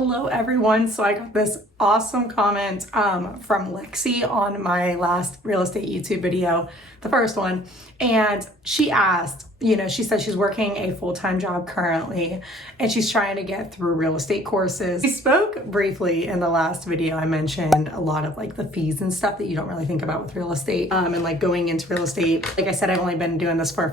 Hello everyone. So I got this awesome comment from Lexi on my last real estate YouTube video, the first one. And she asked, she said she's working a full-time job currently and she's trying to get through real estate courses. We spoke briefly in the last video. I mentioned a lot of like the fees and stuff that you don't really think about with real estate and like going into real estate. Like I said, I've only been doing this for a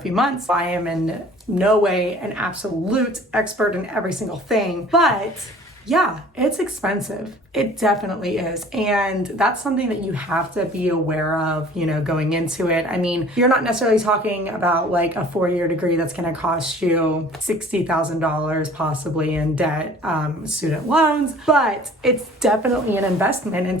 few months. I am in no way an absolute expert in every single thing, but yeah, it's expensive. It definitely is. And that's something that you have to be aware of, going into it. I mean, you're not necessarily talking about like a 4-year degree that's going to cost you $60,000 possibly in debt, student loans, but it's definitely an investment. And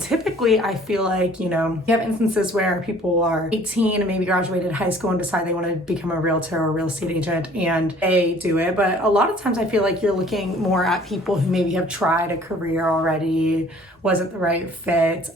typically I feel like, you have instances where people are 18 and maybe graduated high school and decide they want to become a realtor or a real estate agent and they do it. But a lot of times I feel like you're looking more at people who maybe have tried a career already, wasn't the right fit.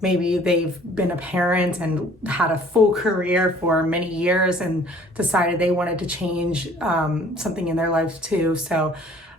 Maybe they've been a parent and had a full career for many years and decided they wanted to change something in their life too. So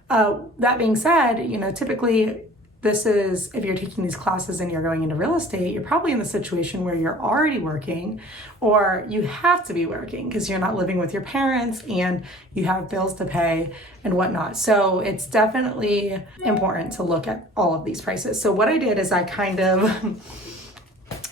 that being said, typically this is, if you're taking these classes and you're going into real estate, you're probably in the situation where you're already working or you have to be working because you're not living with your parents and you have bills to pay and whatnot. So it's definitely important to look at all of these prices. So what I did is I kind of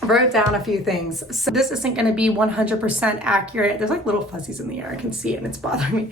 wrote down a few things. So this isn't going to be 100% accurate. There's like little fuzzies in the air. I can see it and it's bothering me.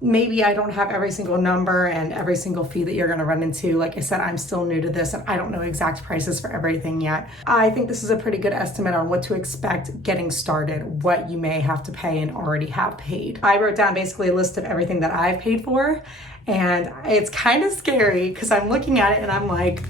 Maybe I don't have every single number and every single fee that you're going to run into. Like I said, I'm still new to this and I don't know exact prices for everything yet. I think this is a pretty good estimate on what to expect getting started, what you may have to pay and already have paid. I wrote down basically a list of everything that I've paid for, and it's kind of scary because I'm looking at it and I'm like,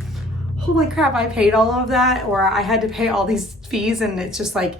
holy crap, I paid all of that, or I had to pay all these fees. And it's just like,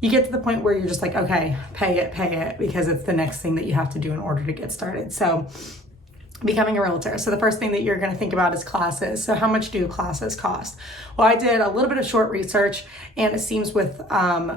you get to the point where you're just like, okay, pay it, because it's the next thing that you have to do in order to get started. So becoming a realtor. So the first thing that you're going to think about is classes. So how much do classes cost? Well, I did a little bit of short research, and it seems with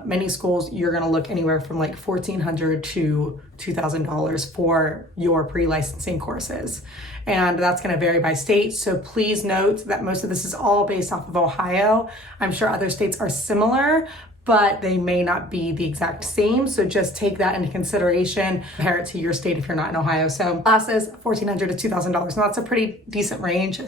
many schools, you're going to look anywhere from like $1,400 to $2,000 for your pre-licensing courses. And that's going to vary by state. So please note that most of this is all based off of Ohio. I'm sure other states are similar, but they may not be the exact same. So just take that into consideration, compare it to your state if you're not in Ohio. So classes, $1,400 to $2,000. Now that's a pretty decent range.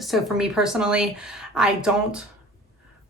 So for me personally, I don't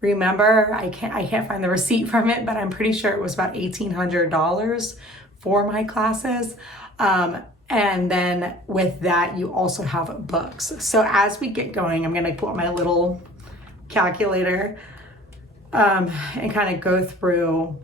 remember, I can't find the receipt from it, but I'm pretty sure it was about $1,800 for my classes. And then with that, you also have books. So as we get going, I'm going to pull out my little calculator and kind of go through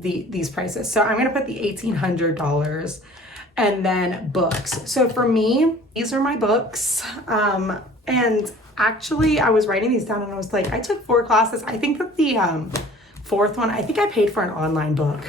these prices. So I'm going to put the $1,800 and then books. So for me, these are my books. And actually I was writing these down and I was like, I took 4 classes. I think that the fourth one, I think I paid for an online book.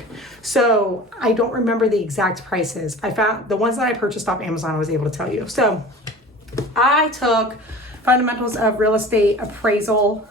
So I don't remember the exact prices. I found the ones that I purchased off Amazon, I was able to tell you. So I took Fundamentals of Real Estate Appraisal.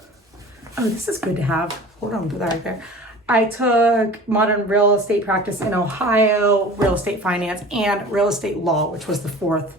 Oh, this is good to have. Hold on, put that right there. I took Modern Real Estate Practice in Ohio, Real Estate Finance, and Real Estate Law, which was the 4th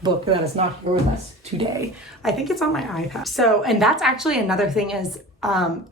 book that is not here with us today. I think it's on my iPad. So, and that's actually another thing is,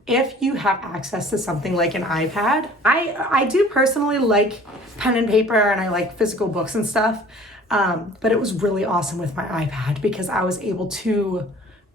if you have access to something like an iPad, I do personally like pen and paper and I like physical books and stuff. But it was really awesome with my iPad because I was able to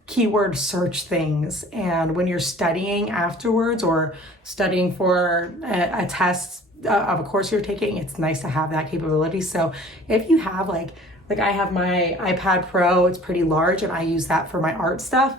keyword search things. And when you're studying afterwards or studying for a test of a course you're taking, it's nice to have that capability. So if you have like I have my iPad Pro, it's pretty large and I use that for my art stuff.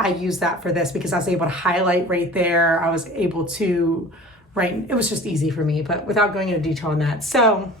I use that for this because I was able to highlight right there. I was able to write, it was just easy for me, but without going into detail on that. So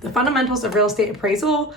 the Fundamentals of Real Estate Appraisal,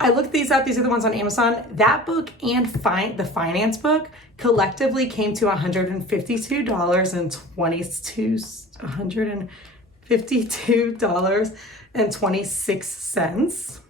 I looked these up. These are the ones on Amazon. That book and the finance book collectively came to $152.26.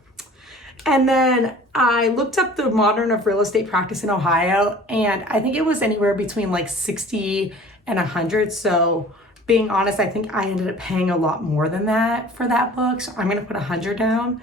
And then I looked up the Modern of Real Estate Practice in Ohio, and I think it was anywhere between like 60 and 100. So being honest, I think I ended up paying a lot more than that for that book. So I'm going to put 100 down.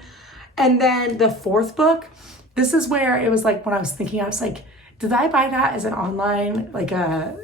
And then the 4th book This is where it was like, when I was thinking, I was like, did I buy that as an online, like a,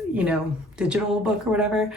digital book or whatever?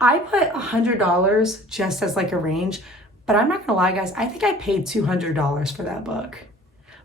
I put $100 just as like a range, but I'm not gonna lie, guys, I think I paid $200 for that book.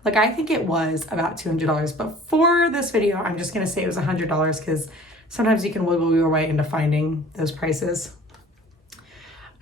Like, I think it was about $200, but for this video, I'm just gonna say it was $100 because sometimes you can wiggle your way into finding those prices.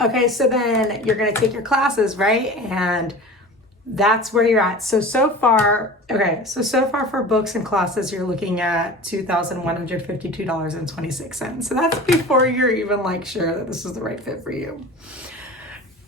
Okay, so then you're gonna take your classes, right? And that's where you're at. So far for books and classes, you're looking at $2,152.26. So that's before you're even like sure that this is the right fit for you.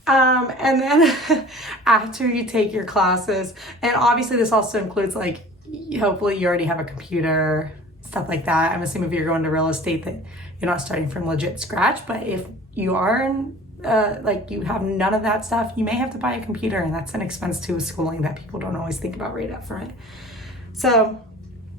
And then after you take your classes, and obviously this also includes like, hopefully you already have a computer, stuff like that. I'm assuming if you're going to real estate that you're not starting from legit scratch, but if you are in like you have none of that stuff, you may have to buy a computer, and that's an expense too with schooling that people don't always think about right up front. So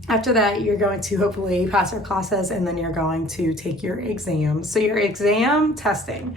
after that, you're going to hopefully pass your classes, and then you're going to take your exam. So your exam testing,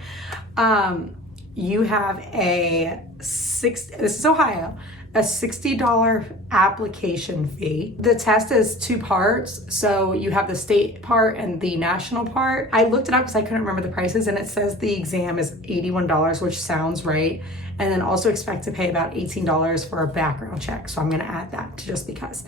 you have this is Ohio, a $60 application fee. The test is 2 parts. So you have the state part and the national part. I looked it up because I couldn't remember the prices, and it says the exam is $81, which sounds right. And then also expect to pay about $18 for a background check. So I'm gonna add that just because.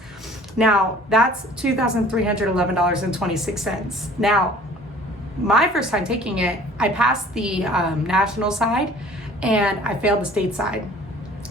Now that's $2,311.26. Now, my first time taking it, I passed the national side and I failed the state side.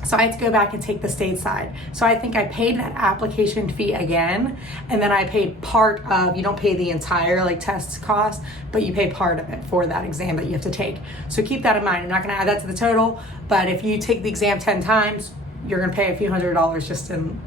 So I had to go back and take the state side. So I think I paid that application fee again, and then I paid part of, you don't pay the entire like test cost, but you pay part of it for that exam that you have to take. So keep that in mind. I'm not gonna add that to the total, but if you take the exam 10 times, you're gonna pay a few $100s just in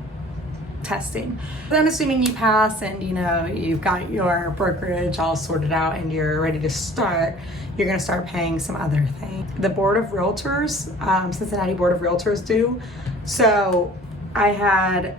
testing. Then assuming you pass and you've got your brokerage all sorted out and you're ready to start, you're going to start paying some other things. The Board of Realtors, Cincinnati Board of Realtors do. So I had,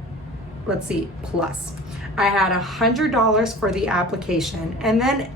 plus. I had $100 for the application, and then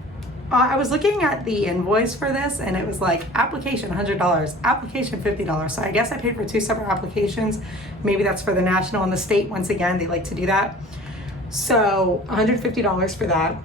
I was looking at the invoice for this, and it was like application $100, application $50. So I guess I paid for 2 separate applications. Maybe that's for the national and the state. Once again, they like to do that. So $150 for that.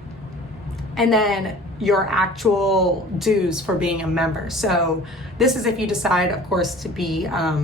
And then your actual dues for being a member. So this is if you decide, of course, to be a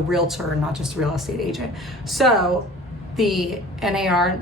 realtor, not just a real estate agent. So the NAR,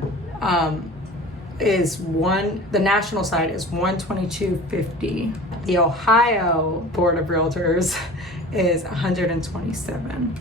the national side is $122.50. The Ohio Board of Realtors is $127.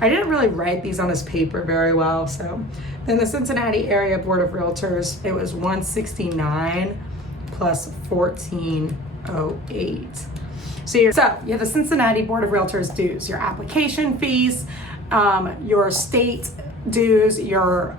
I didn't really write these on this paper very well. So then the Cincinnati Area Board of Realtors, it was $169 plus $14.08. So you have the Cincinnati Board of Realtors dues, your application fees, your state dues, your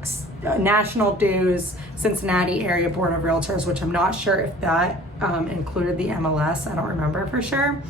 national dues, Cincinnati Area Board of Realtors, which I'm not sure if that included the MLS. I don't remember for sure.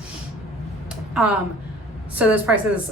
So those prices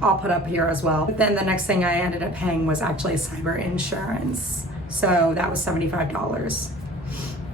I'll put up here as well. But then the next thing I ended up paying was actually cyber insurance. So that was $75.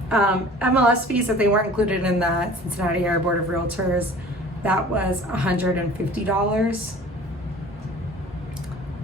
MLS fees, if they weren't included in the Cincinnati Area Board of Realtors, that was $150.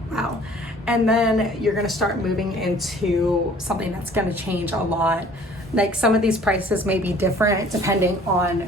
Wow. And then you're going to start moving into something that's going to change a lot. Like some of these prices may be different depending on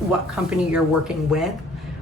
what company you're working with,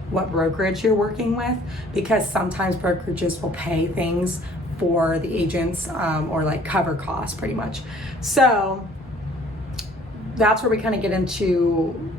what brokerage you're working with, because sometimes brokerages will pay things for the agents or like cover costs pretty much. So that's where we kind of get into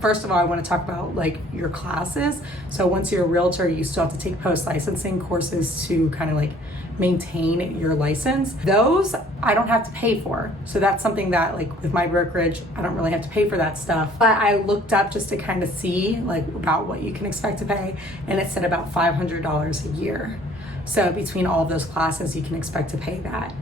first of all, I want to talk about like your classes. So once you're a realtor, you still have to take post-licensing courses to kind of like maintain your license. Those I don't have to pay for. So that's something that like with my brokerage, I don't really have to pay for that stuff. But I looked up just to kind of see like about what you can expect to pay, and it said about $500 a year. So between all of those classes, you can expect to pay that.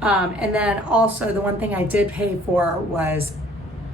And then also the one thing I did pay for was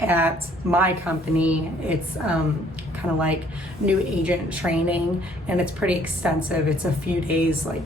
at my company, it's kind of like new agent training, and it's pretty extensive. It's a few days, like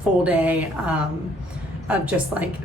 full day of just like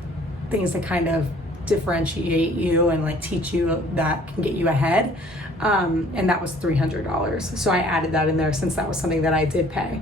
things that kind of differentiate you and like teach you that can get you ahead. And that was $300. So I added that in there since that was something that I did pay.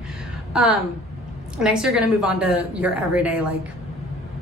Next, you're gonna move on to your everyday like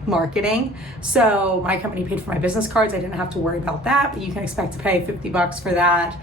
marketing. So my company paid for my business cards. I didn't have to worry about that, but you can expect to pay $50 for that.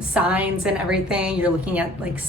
Signs and everything, you're looking at like,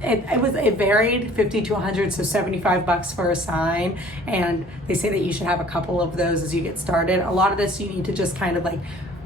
it varied 50 to 100, so $75 for a sign. And they say that you should have a couple of those as you get started. A lot of this you need to just kind of like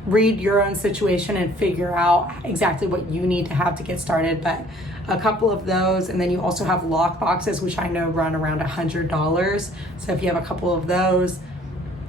read your own situation and figure out exactly what you need to have to get started. But a couple of those, and then you also have lock boxes, which I know run around $100. So if you have a couple of those,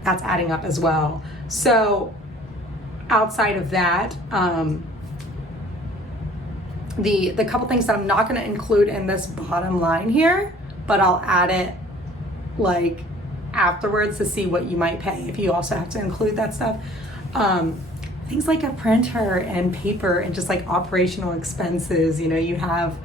that's adding up as well. So outside of that, the couple things that I'm not going to include in this bottom line here, but I'll add it like afterwards to see what you might pay if you also have to include that stuff. Things like a printer and paper and just like operational expenses. You know, you have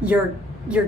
your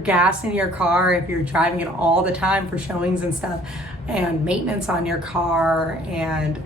gas in your car if you're driving it all the time for showings and stuff, and maintenance on your car, and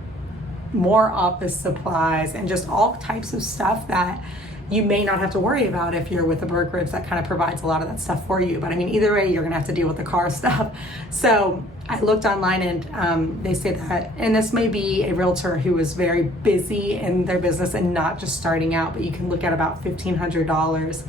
more office supplies, and just all types of stuff that you may not have to worry about if you're with a brokerage that kind of provides a lot of that stuff for you. But I mean, either way, you're gonna have to deal with the car stuff. So I looked online, and they say that, and this may be a realtor who is very busy in their business and not just starting out, but you can look at about $1,500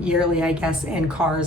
yearly, I guess, in car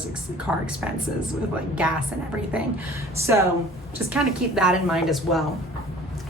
expenses with like gas and everything. So just kind of keep that in mind as well.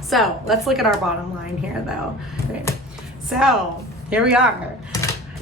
So let's look at our bottom line here though. Okay. So here we are,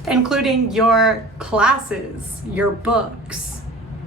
including your classes, your books,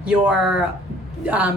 your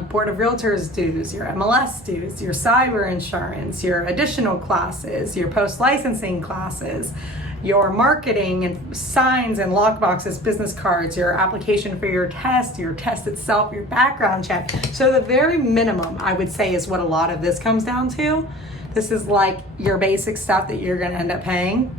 Board of Realtors dues, your MLS dues, your cyber insurance, your additional classes, your post-licensing classes, your marketing and signs and lockboxes, business cards, your application for your test itself, your background check. So the very minimum, I would say, is what a lot of this comes down to. This is like your basic stuff that you're gonna end up paying.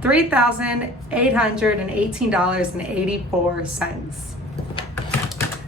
$3,818.84.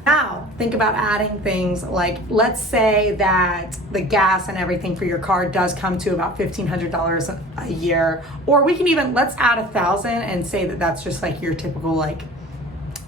Now, think about adding things like, let's say that the gas and everything for your car does come to about $1,500 a year, or we can even, let's add $1,000 and say that that's just like your typical, like,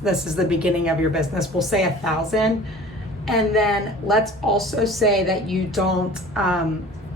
this is the beginning of your business. We'll say $1,000. And then let's also say that you don't,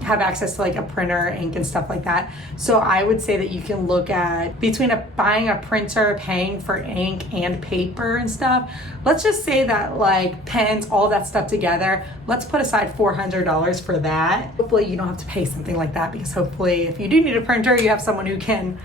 have access to like a printer, ink and stuff like that. So I would say that you can look at between buying a printer, paying for ink and paper and stuff. Let's just say that like pens, all that stuff together, let's put aside $400 for that. Hopefully you don't have to pay something like that, because hopefully if you do need a printer, you have someone who can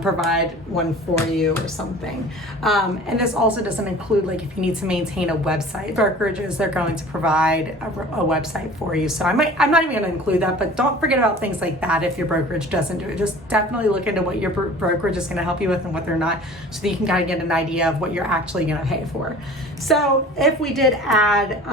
provide one for you or something. And this also doesn't include like if you need to maintain a website. Brokerages, they're going to provide a website for you. So I'm not even gonna include that, but don't forget about things like that if your brokerage doesn't do it. Just definitely look into what your brokerage is gonna help you with and what they're not, so that you can kind of get an idea of what you're actually gonna pay for. So if we did add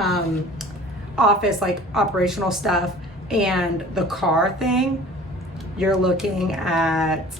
office, like operational stuff and the car thing, you're looking at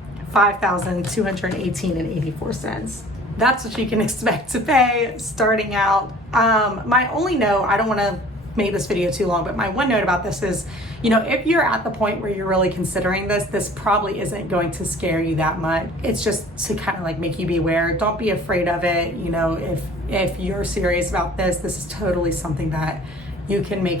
$5,218.84. That's what you can expect to pay starting out. My only note, I don't want to make this video too long, but my one note about this is, you know, if you're at the point where you're really considering this probably isn't going to scare you that much. It's just to kind of like make you be aware. Don't be afraid of it. You know, if you're serious about this is totally something that you can make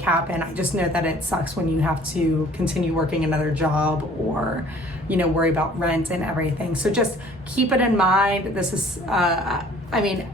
happen. I just know that it sucks when you have to continue working another job, or, you know, worry about rent and everything. So just keep it in mind. This is, I mean,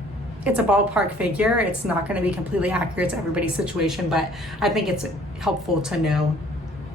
it's a ballpark figure. It's not going to be completely accurate to everybody's situation, but I think it's helpful to know.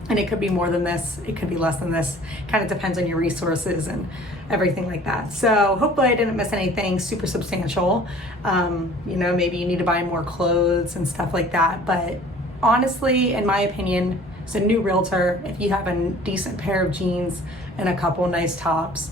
And it could be more than this, it could be less than this. Kind of depends on your resources and everything like that. So hopefully I didn't miss anything super substantial. You know, maybe you need to buy more clothes and stuff like that. But honestly, in my opinion, as a new realtor, if you have a decent pair of jeans and a couple nice tops,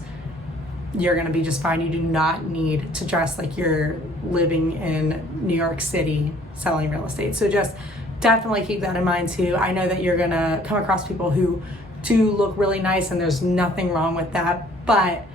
you're gonna be just fine. You do not need to dress like you're living in New York City selling real estate. So just definitely keep that in mind too. I know that you're gonna come across people who do look really nice, and there's nothing wrong with that, but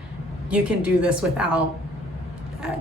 you can do this without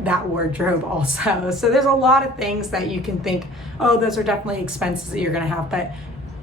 that wardrobe also. So there's a lot of things that you can think, oh, those are definitely expenses that you're gonna have, but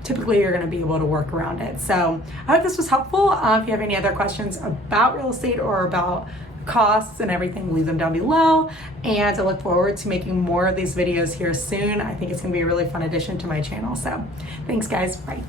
typically you're gonna be able to work around it. So I hope this was helpful. If you have any other questions about real estate or about costs and everything, leave them down below. And I look forward to making more of these videos here soon. I think it's gonna be a really fun addition to my channel. So thanks guys, bye.